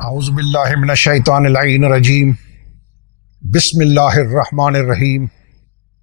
اعوذ باللہ من الشیطان اللعین الرجیم بسم اللہ الرحمن الرحیم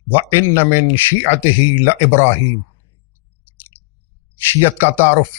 وَإِنَّ مِن شِیعَتِهِ لَإِبْرَاہِیم۔ شیعت کا تعارف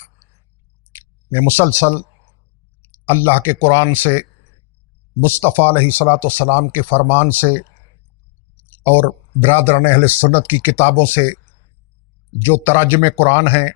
میں مسلسل اللہ کے قرآن سے، مصطفیٰ علیہ السلام کے فرمان سے اور برادران اہل سنت کی کتابوں سے جو تراجم قرآن ہیں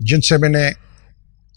جن سے میں نے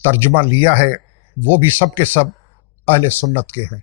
ترجمہ لیا ہے وہ بھی سب کے سب اہل سنت کے ہیں۔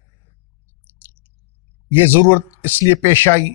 یہ ضرورت اس لیے پیش آئی،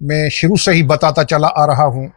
میں شروع سے ہی بتاتا چلا آ رہا ہوں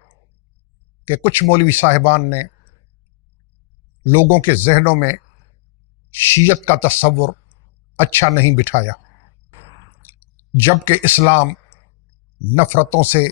کہ کچھ مولوی صاحبان نے لوگوں کے ذہنوں میں شیعت کا تصور اچھا نہیں بٹھایا، جبکہ اسلام نفرتوں سے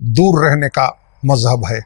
دور رہنے کا مذہب ہے۔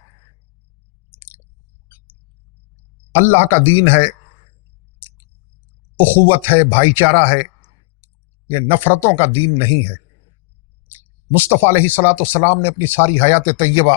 اللہ کا دین ہے، اخوت ہے، بھائی چارہ ہے، یہ نفرتوں کا دین نہیں ہے۔ مصطفیٰ علیہ السلام نے اپنی ساری حیات طیبہ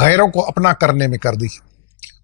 غیروں کو اپنا کرنے میں کر دی۔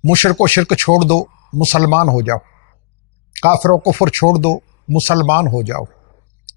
مشرک و شرک چھوڑ دو، مسلمان ہو جاؤ، کافر و کفر چھوڑ دو، مسلمان ہو جاؤ،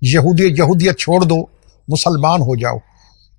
یہودیت چھوڑ دو، مسلمان ہو جاؤ،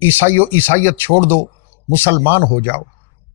عیسائیت چھوڑ دو، مسلمان ہو جاؤ۔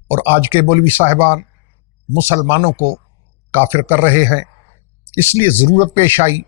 اور آج کے مولوی صاحبان مسلمانوں کو کافر کر رہے ہیں۔ اس لیے ضرورت پیش آئی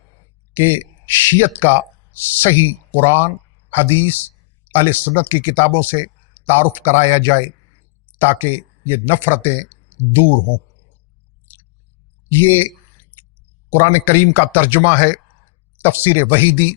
کہ شیعت کا صحیح قرآن، حدیث، اہل سنت کی کتابوں سے تعارف کرایا جائے تاکہ یہ نفرتیں دور ہوں۔ یہ قرآن کریم کا ترجمہ ہے تفسیر وحیدی،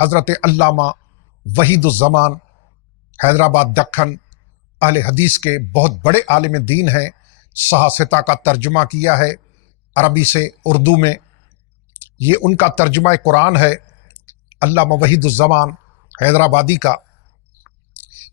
حضرت علامہ وحید الزمان حیدرآباد دکن اہل حدیث کے بہت بڑے عالم دین ہیں۔ صحافتہ کا ترجمہ کیا ہے عربی سے اردو میں، یہ ان کا ترجمہ قرآن ہے علامہ وحید الزمان حیدرآبادی کا۔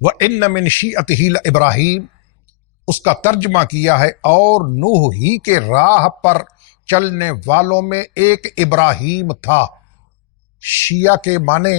وَإِنَّ مِن شِیعَتِهِ لَإِبْرَاہِیم، اس کا ترجمہ کیا ہے اور نوح ہی کے راہ پر چلنے والوں میں ایک ابراہیم تھا۔ شیعہ کے معنی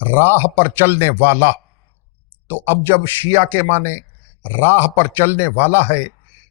راہ پر چلنے والا، تو اب جب شیعہ کے معنی راہ پر چلنے والا ہے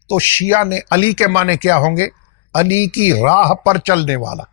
تو شیعہ نے علی کے معنی کیا ہوں گے؟ علی کی راہ پر چلنے والا۔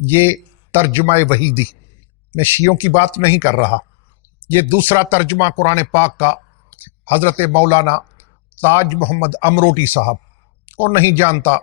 یہ ترجمہ وحیدی، میں شیعوں کی بات نہیں کر رہا۔ یہ دوسرا ترجمہ قرآن پاک کا حضرت مولانا تاج محمد امروٹی صاحب، کون نہیں جانتا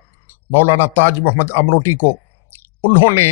مولانا تاج محمد امروٹی کو؟ انہوں نے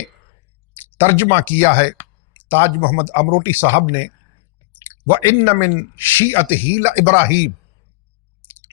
ترجمہ کیا ہے، تاج محمد امروٹی صاحب نے، وَإِنَّ مِن شِیعَتِهِ لَإِبْرَاہِیم،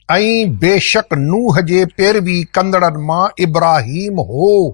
این بے شک نوح جے پیروی کندڑن ماں ابراہیم ہو۔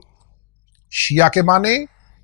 شیعہ کے معنی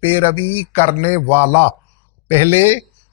پیروی کرنے والا، پہلے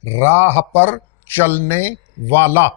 راہ پر چلنے والا۔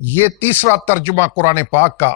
یہ تیسرا ترجمہ قرآن پاک کا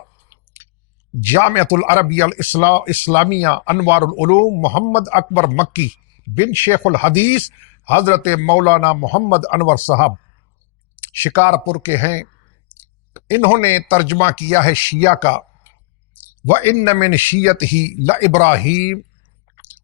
جامعۃ العربیہ الاسلامیہ انوار العلوم محمد اکبر مکی بن شیخ الحدیث حضرت مولانا محمد انور صاحب شکارپور کے ہیں، انہوں نے ترجمہ کیا ہے شیعہ کا وَإِنَّ مِن شِیعَتِهِ لَإِبْرَاہِیم،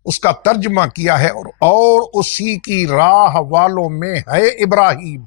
اس کا ترجمہ کیا ہے اور اسی کی راہ والوں میں ہے ابراہیم۔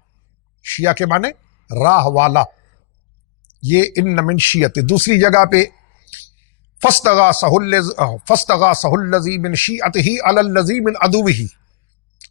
شیعہ کے معنی راہ والا، یہ ان من شیعت۔ دوسری جگہ پہ فَاسْتَغَاثَهُ الَّذِی مِن شِیعَتِهِ عَلَى الَّذِی مِن عَدُوِّهِ،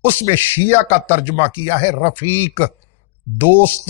اس میں شیعہ کا ترجمہ کیا ہے رفیق، دوست،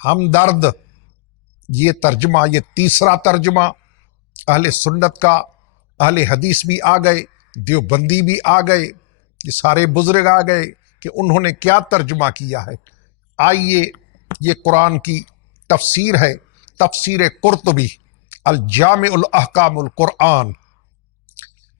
ہمدرد۔ یہ ترجمہ، یہ تیسرا ترجمہ اہل سنت کا، اہل حدیث بھی آ گئے، دیوبندی بھی آ گئے، یہ سارے بزرگ آ گئے کہ انہوں نے کیا ترجمہ کیا ہے۔ آئیے، یہ قرآن کی تفسیر ہے، تفسیر قرطبی الجامع الاحکام القرآن،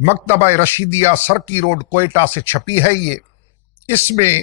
مکتبہ رشیدیہ سرکی روڈ کوئٹہ سے چھپی ہے۔ یہ اس میں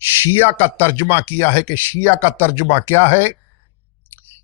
شیعہ کا ترجمہ کیا ہے کہ شیعہ کا ترجمہ کیا ہے؟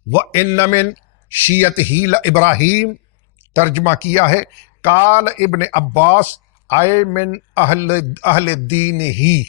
وَإِنَّ مِن شِیعَتِهِ لَإِبْرَاہِیم، ترجمہ کیا ہے قال ابن عباس اے من اہل دین ہی۔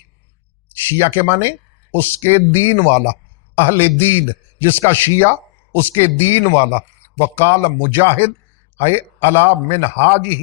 شیعہ کے معنی اس کے دین والا، اہل دین، جس کا شیعہ اس کے دین والا۔ وقال مجاہد اے علی منہاجہ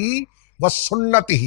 وسنتہ،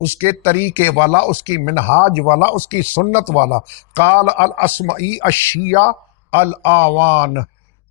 اس کے طریقے والا، اس کی منہاج والا، اس کی سنت والا۔ قال الاسمعی الشیعہ الاعوان،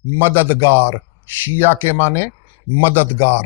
مددگار۔ شیعہ کے معنی مددگار۔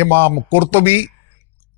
امام قرطبی،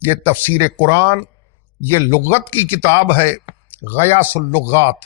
یہ تفسیر قرآن، یہ لغت کی کتاب ہے غیاث اللغات،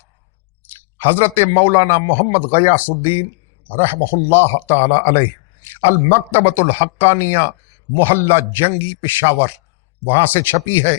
حضرت مولانا محمد غیاث الدین رحمہ اللہ تعالی علیہ، المکتبۃ الحقانیہ، محلہ جنگی، پشاور، وہاں سے چھپی ہے۔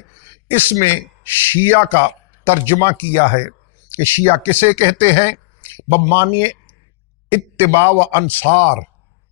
اس میں شیعہ کا ترجمہ کیا ہے کہ شیعہ کسے کہتے ہیں، بمعنی اتباع و انصار،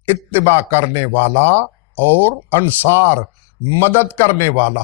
اتباع کرنے والا اور انصار، مدد کرنے والا۔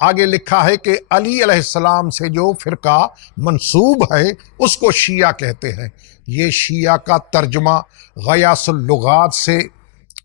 آگے لکھا ہے کہ علی علیہ السلام سے جو فرقہ منسوب ہے اس کو شیعہ کہتے ہیں۔ یہ شیعہ کا ترجمہ غیاث اللغات سے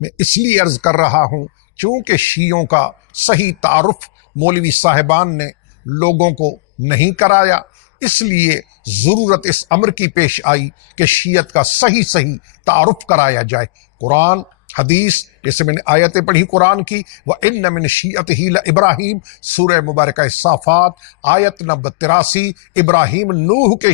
میں اس لیے عرض کر رہا ہوں چونکہ شیعوں کا صحیح تعارف مولوی صاحبان نے لوگوں کو نہیں کرایا، اس لیے ضرورت اس امر کی پیش آئی کہ شیعت کا صحیح تعارف کرایا جائے۔ قرآن، حدیث، جیسے میں نے آیتیں پڑھی قرآن کی، وَإِنَّ مِن شِيعَتِهِ لَإِبْرَاهِيمَ، سورہ مبارکہ صافات آیت نمبر 83، ابراہیم نوح کے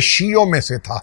شیعوں میں سے تھا۔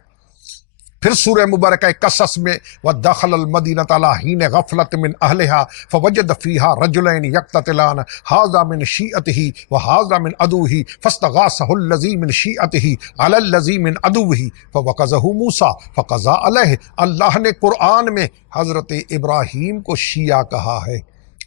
پھر سورہ مبارکہ قصص میں وَدَخَلَ الْمَدِينَةَ عَلَىٰ حِينَ غَفْلَةٍ مِّنْ أَهْلِهَا فَوَجَدَ فِيهَا رَجُلَيْنِ يَقْتَتِلَانِ هَٰذَا مِنْ شِيعَتِهِ وَهَٰذَا مِنْ عَدُوِّهِ فَاسْتَغَاثَهُ الَّذِي مِنْ شِيعَتِهِ عَلَى الَّذِي مِنْ عَدُوِّهِ فَوَكَزَهُ مُوسَىٰ فَقَضَىٰ عَلَيْهِ۔ اللہ نے قرآن میں حضرت ابراہیم کو شیعہ کہا ہے،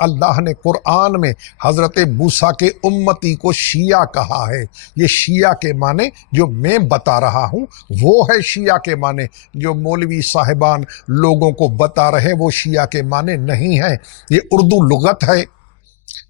اللہ نے قرآن میں حضرت موسیٰ کے امتی کو شیعہ کہا ہے۔ یہ شیعہ کے معنی جو میں بتا رہا ہوں وہ ہے شیعہ کے معنی، جو مولوی صاحبان لوگوں کو بتا رہے وہ شیعہ کے معنی نہیں ہیں۔ یہ اردو لغت ہے،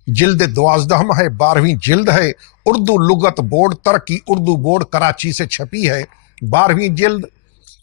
جلد 12 ہے، 12ویں جلد ہے، اردو لغت بورڈ، ترقی اردو بورڈ کراچی سے چھپی ہے، 12ویں جلد۔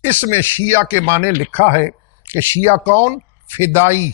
اس میں شیعہ کے معنی لکھا ہے کہ شیعہ کون؟ فدائی،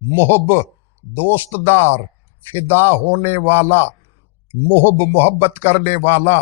محب، دوست دار، فدا ہونے والا، محبت کرنے والا،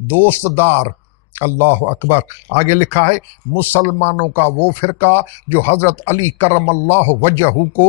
دوست دار۔ اللہ اکبر۔ آگے لکھا ہے مسلمانوں کا وہ فرقہ جو حضرت علی کرم اللہ وجہہ کو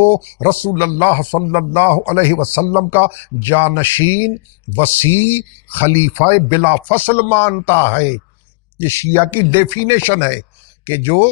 رسول اللہ صلی اللہ علیہ وسلم کا جانشین، وصی، خلیفہ بلا فصل مانتا ہے۔ یہ شیعہ کی ڈیفینیشن ہے کہ جو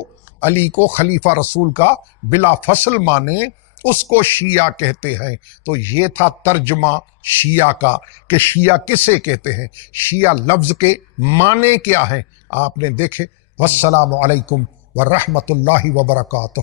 علی کو خلیفہ رسول کا بلا فصل مانے اس کو شیعہ کہتے ہیں۔ تو یہ تھا ترجمہ شیعہ کا کہ شیعہ کسے کہتے ہیں، شیعہ لفظ کے معنی کیا ہیں آپ نے دیکھے۔ والسلام علیکم ورحمۃ اللہ وبرکاتہ۔